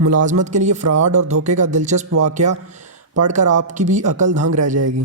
ملازمت کے لیے فراڈ اور دھوکے کا دلچسپ واقعہ پڑھ کر آپ کی بھی عقل دھنگ رہ جائے گی۔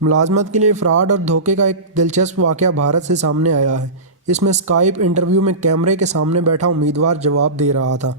ملازمت کے لیے فراڈ اور دھوکے کا ایک دلچسپ واقعہ بھارت سے سامنے آیا ہے۔ اس میں اسکائپ انٹرویو میں کیمرے کے سامنے بیٹھا امیدوار جواب دے رہا تھا،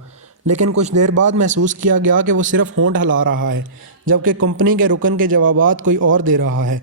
لیکن کچھ دیر بعد محسوس کیا گیا کہ وہ صرف ہونٹ ہلا رہا ہے، جبکہ کمپنی کے رکن کے جوابات کوئی اور دے رہا ہے۔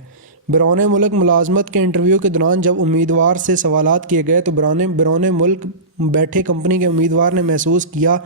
بیرون ملک ملازمت کے انٹرویو کے دوران جب امیدوار سے سوالات کیے گئے تو بیرون ملک بیٹھے کمپنی کے امیدوار نے محسوس کیا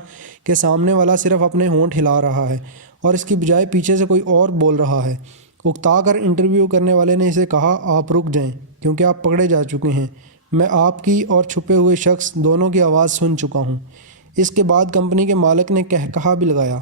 کہ سامنے والا صرف اپنے ہونٹ ہلا رہا ہے اور اس کی بجائے پیچھے سے کوئی اور بول رہا ہے۔ اکتا کر انٹرویو کرنے والے نے اسے کہا، آپ رک جائیں کیونکہ آپ پکڑے جا چکے ہیں، میں آپ کی اور چھپے ہوئے شخص دونوں کی آواز سن چکا ہوں۔ اس کے بعد کمپنی کے مالک نے کہا بھی لگایا۔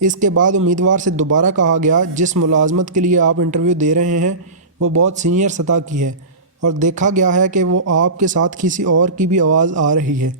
اس کے بعد امیدوار سے دوبارہ کہا گیا، جس ملازمت کے لیے آپ انٹرویو دے رہے ہیں وہ بہت سینئر سطح کی ہے اور دیکھا گیا ہے کہ وہ آپ کے ساتھ کسی اور کی بھی آواز آ رہی ہے۔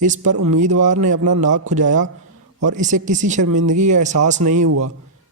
اس پر امیدوار نے اپنا ناک کھجایا اور اسے کسی شرمندگی کا احساس نہیں ہوا۔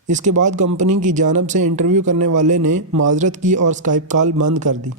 اس کے بعد کمپنی کی جانب سے انٹرویو کرنے والے نے معذرت کی اور اسکائپ کال بند کر دی۔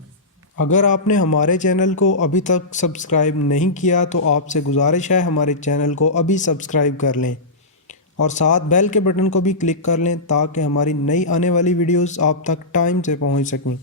اگر آپ نے ہمارے چینل کو ابھی تک سبسکرائب نہیں کیا تو آپ سے گزارش ہے ہمارے چینل کو ابھی سبسکرائب کر لیں اور ساتھ بیل کے بٹن کو بھی کلک کر لیں تاکہ ہماری نئی آنے والی ویڈیوز آپ تک ٹائم سے پہنچ سکیں۔